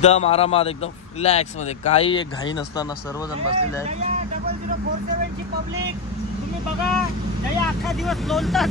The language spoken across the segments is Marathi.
एकदम आरामात, एकदम रिलॅक्स मध्ये, काही घाई नसताना सर्वजण बसलेले आहेत. 0047 ची पब्लिक तुम्ही बघा, अख्खा दिवस लोलताच.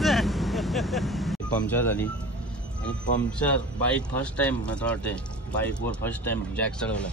पंक्चर झाली आणि पंक्चर बाईक फर्स्ट टाइम मला वाटते, बाईकवर फर्स्ट टाइम जॅक चढवला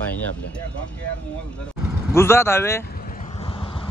बाईने आपल्या. गुजरात हायवे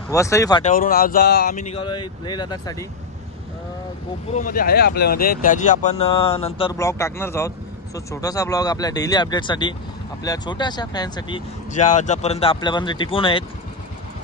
वसई फाट्यावरून आज आम्ही निघालोय लेह लडाखसाठी. गोप्रो मध्ये आहे आपल्यामध्ये, त्याची आपण नंतर ब्लॉग टाकणार आहोत. सो छोटासा ब्लॉग आपल्या डेली अपडेटसाठी, आपल्या छोट्याशा फॅनसाठी ज्या आजपर्यंत आपल्यापर्यंत टिकून आहेत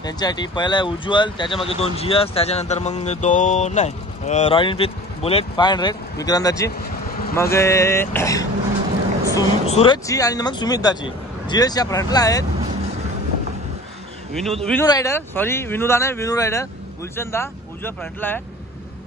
त्यांच्यासाठी. पहिला आहे उज्ज्वल, त्याच्यामध्ये 2 GS, त्याच्यानंतर मग 2 नाही रॉयल एनफील्ड बुलेट 500 विक्रांताची, मग सूरजची आणि मग सुमितदाची. GS या फ्रंटला आहेत. विनू रायडर, सॉरी विनूदा नाही, विनू रायडर, गुलशनदा उजव्या फ्रंटला आहे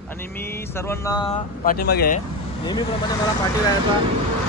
आणि मी सर्वांना पाठीमागे आहे. नेहमीप्रमाणे मला पाठी राहायचा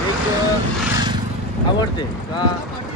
एक आवडते का.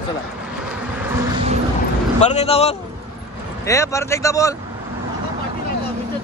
चला परत एकदा बोल, हे परत एकदा बोल.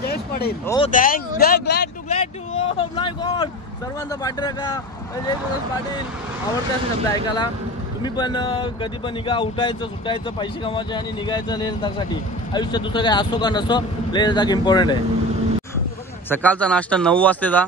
जयेश पडेल. हो thanks, glad two oh my God. सर्वांचा पाठी राखा. जयेश पाटील आवडते असे शब्द ऐकायला. तुम्ही पण कधी पण निघा, उठायचं सुटायचं, पैसे कमावायचे आणि निघायचं लेह लडाखसाठी. आयुष्यात दुसरं काय असो का नसो, लेह लडाख इम्पॉर्टंट आहे. सकाळचा नाश्ता 9 वाजतेचा.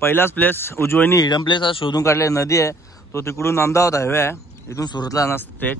पहिलाच प्लेस उज्जवनी हिडन प्लेस शोधून काढले. नदी आहे तो, तिकडून अहमदाबाद हायवे आहे, इथून सुरतला ना स्टेट.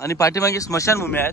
आणि पाठीमागे स्मशानभूमी आहेत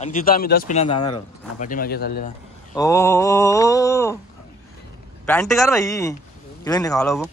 आणि तिथं आम्ही 10 पिना जाणार आहोत. पाठीमागे चाललेला ओ पॅन्ट कर भाई, तिकडे खावा लागू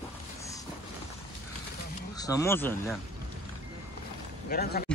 समोसा.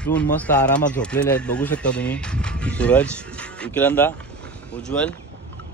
जून मस्त आरामात झोपलेले आहेत, बघू शकता तुम्ही. सूरज, विक्रांता, उज्ज्वल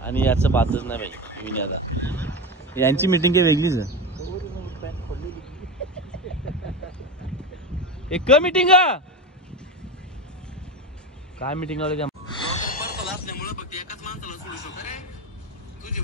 आणि याचं बातच नाही भाई विनयादा. यांची मीटिंग काही वेगळीच आहे. एक मीटिंग काय मीटिंग लावली त्या.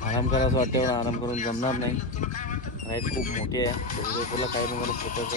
आराम करा असं वाटतं, आराम करून जमणार नाही. राईट खूप मोठी आहे. जयपूरला काही मला पोचायचा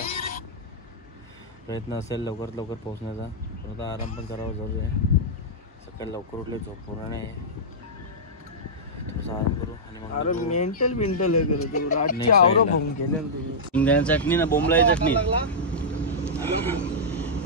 प्रयत्न असेल लवकरात लवकर पोहोचण्याचा. पण आता आराम पण करावा जरूरी आहे. सकाळी लवकर उठले, झोप पूर्ण नाही आहे. थोडासा आराम करू आणि मग मेंटल चटणी ना, बोंबलाई चटणी.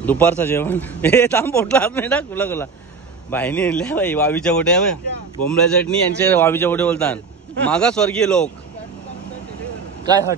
दुपारचं जेवण हे थांब पोटला नाही ना कुला कुला बाईने आणल्या बाई. वावीच्या बोट्या बोंबलाई चटणी, यांचे वावीच्या बोटे बोलतात मागा स्वर्गीय लोक. काय हट.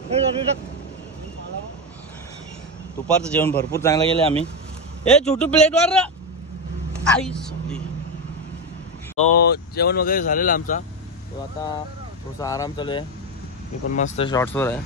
दुपारचं जेवण भरपूर चांगलं गेलं आम्ही. ए छोटू प्लेटवर आई सॉरी. तो जेवण वगैरे झालेलं आमचा. तो आता थोडासा आराम चालू आहे. मी पण मस्त शॉर्ट्सवर आहे,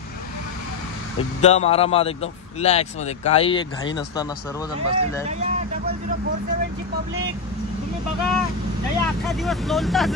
एकदम आरामात, एकदम रिलॅक्स मध्ये, काही घाई नसताना सर्वजण बसलेले आहेत. 0047 ची पब्लिक तुम्ही बघा, अख्खा दिवस लोलताच.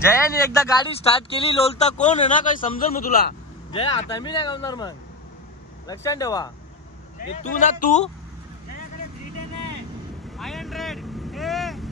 जयाने एकदा गाडी स्टार्ट केली, लोलता कोण आहे ना काही समजल मग तुला. जया आता मी नाही गावणार मग, लक्षात ठेवा. तू ना तू जयाकडे 310 आहे 500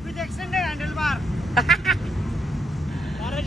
with extended handlebar.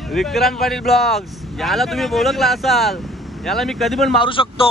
Vikrant Patil blogs, याला तुम्ही ओळखला असाल. याला मी कधी पण मारू शकतो.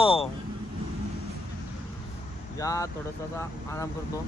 या थोडासा आराम करतो,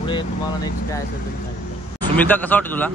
पुढे तुम्हाला नेक्स्ट काय असेल तरी सांगितलं. सुमिता कसा वाटतं तुला.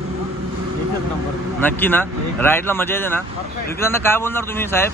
एकच नंबर नक्की ना. राईडला मजा येते ना. विक्रांत काय बोलणार तुम्ही साहेब.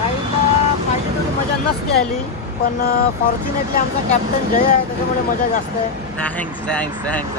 राईडला पाहिजे तरी मजा नसते आली, पण फॉर्च्युनेटली आमचा कॅप्टन जय आहे, त्याच्यामुळे मजा जास्त आहे. Thanks thanks thanks.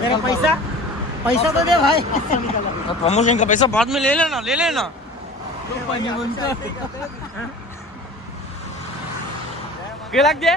मेरा पैसा तो दे भाई. प्रमोशन का पैसा बाद में ले लेना, ले लेना. लागते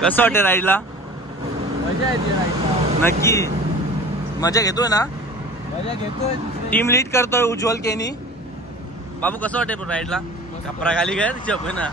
कसं वाटते राईडला. मजा येते राईडला. नक्की मजा घेतोय ना. मजा घेतोय. टीम लीड करतोय उज्ज्वल केनी. बाबू कसं वाटतंय पण राईडला. कपडा खाली काय तिच्या ना.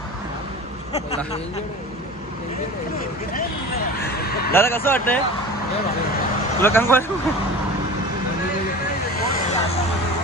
दादा कसं वाटतंय तुला. कंगवा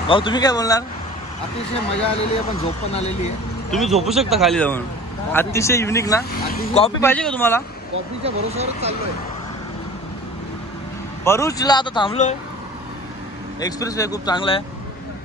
भाऊ तुम्ही काय बोलणार. अतिशय मजा आलेली आहे, पण झोप पण आलेली आहे. तुम्ही झोपू शकता खाली जाऊन. अतिशय युनिक ना. कॉफी पाहिजे का तुम्हाला. कॉफीच्या भरोश्यावरच चाललोय. भरूचला आता थांबलोय. एक्सप्रेस वे खूप चांगला आहे,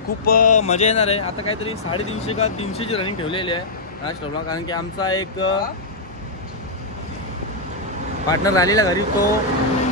खूप मजा येणार आहे. आता काहीतरी 350 का 300ची रनिंग ठेवलेली आहे नाश्ताला, कारण की आमचा एक पार्टनर राहिलेला घरी, तो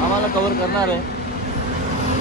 आम्हाला कव्हर करणार आहे.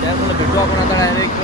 त्यामुळे भेटू आपण आता डायरेक्ट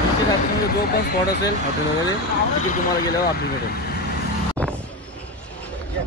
साठी जो पण स्पॉट असेल हॉटेल वगैरे तिथे तुम्हाला गेल्यावर आपली भेटेल.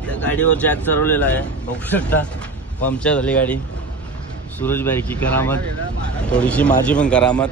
त्या गाडीवर जॅक चढवलेला आहे, बघू शकता. पंक्चर झाली गाडी. सूरजबाईची करामत, थोडीशी माझी पण करामत.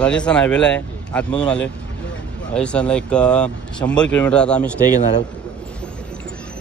राजस्थान हायवेला आहे, आतमधून आले. राजस्थानला एक 100 किलोमीटर आता आम्ही स्टे घेणार आहोत.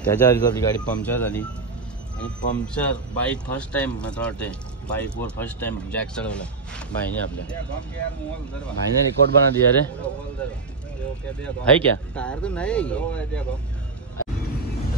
त्याच्या आधी गाडी पंक्चर झाली आणि पंक्चर बाईक फर्स्ट टाइम मला वाटते बाईकवर फर्स्ट टाइम जॅक चढवला भाईने. आपल्या भाईने रेकॉर्ड बना दिया रे. आहे क्या टायर तर नाही.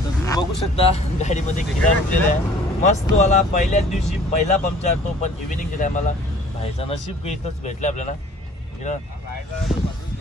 तुम्ही बघू शकता गाडीमध्ये किडा रुपलेला आहे मस्त वाला. पहिल्याच दिवशी पहिला पंक्चर, तो पण इव्हिनिंगच्या टायमाला. भाईचा नशीब इथंच भेटलं आपल्याला.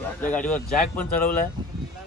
आपल्या गाडीवर जॅक पण चढवलाय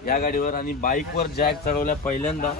या गाडीवर आणि बाईकवर जॅक चढवलाय पहिल्यांदा.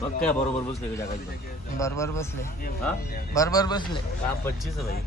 बघ काय बरोबर बसले का जॅकाची. बरोबर बसले. हा बरोबर बसले. काम 25 आहे भाई.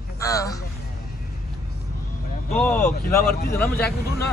तो किल्लावरतीच आहे ना, मग जॅक उतरून ना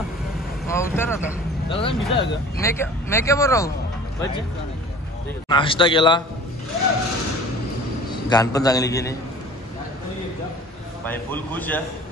उतर आता. त्याला भिजा का मी काय बरोबर. नाश्ता केला, गाण पण चांगली गेली. भाई फुल खुश आहे.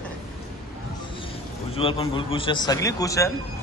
उज्ज्वल पण फुल खुश आहे, सगळी खुश आहे.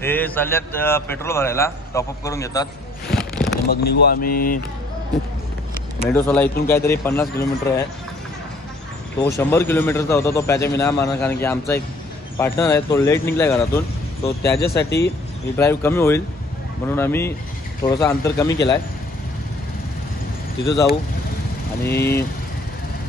हे चालल्यात पेट्रोल भरायला, टॉपअप करून घेतात. मग निघू आम्ही मेडोसाला. इथून काहीतरी 50 किलोमीटर आहे. तो 100 किलोमीटरचा होता, तो पॅचा मी नाही मानणार, कारण की आमचा एक पार्टनर आहे, तो लेट निघलाय घरातून. तो त्याच्यासाठी ही ड्राईव्ह कमी होईल म्हणून आम्ही थोडंसं अंतर कमी केलं आहे. तिथं जाऊ आणि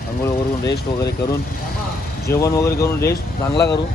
आंघोळ वगैरे रेस्ट वगैरे करून, जेवण वगैरे करून, रेस्ट चांगला करू.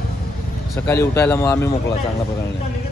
सकाळी उठायला मग आम्ही मोकळा चांगल्या प्रकारे.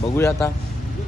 बघूया आता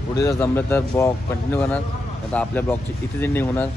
पुढे जर जमलं तर ब्लॉग कंटिन्यू करणार. आता आपल्या ब्लॉगची इथे एंडिंग होणार.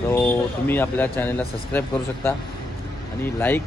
सो तुम्ही आपल्या चॅनलला सबस्क्राईब करू शकता आणि लाईक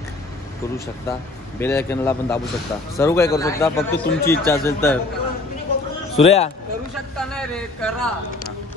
करू शकता. बेल आयकॉनला पण दाबू शकता. सर्व काय करू शकता, फक्त तुमची इच्छा असेल तर. सूर्या करू शकता नाही रे, करा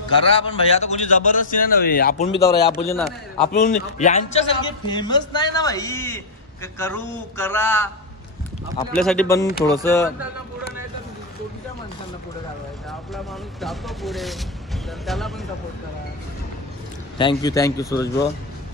करा. पण भाई आता कोणी जबरदस्ती नाही ना भाई. आपण बी तर आपण ना, आपण यांच्यासारखे फेमस नाही ना भाई. करू करा. आपल्यासाठी पण थोडस पुढे नाही तर छोटीच्या माणसांना पुढे घालवायचं. आपला माणूस जातो पुढे, तर त्याला पण सपोर्ट करा. Thank you Suraj bro.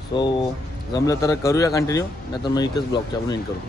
सो जमलं तर करूया कंटिन्यू, नाही तर मग इथंच ब्लॉगच्या आपण एंड करू.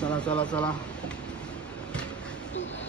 चला चला चला.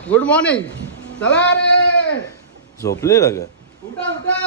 Good morning. चला रे, झोपले का? उठा उठा.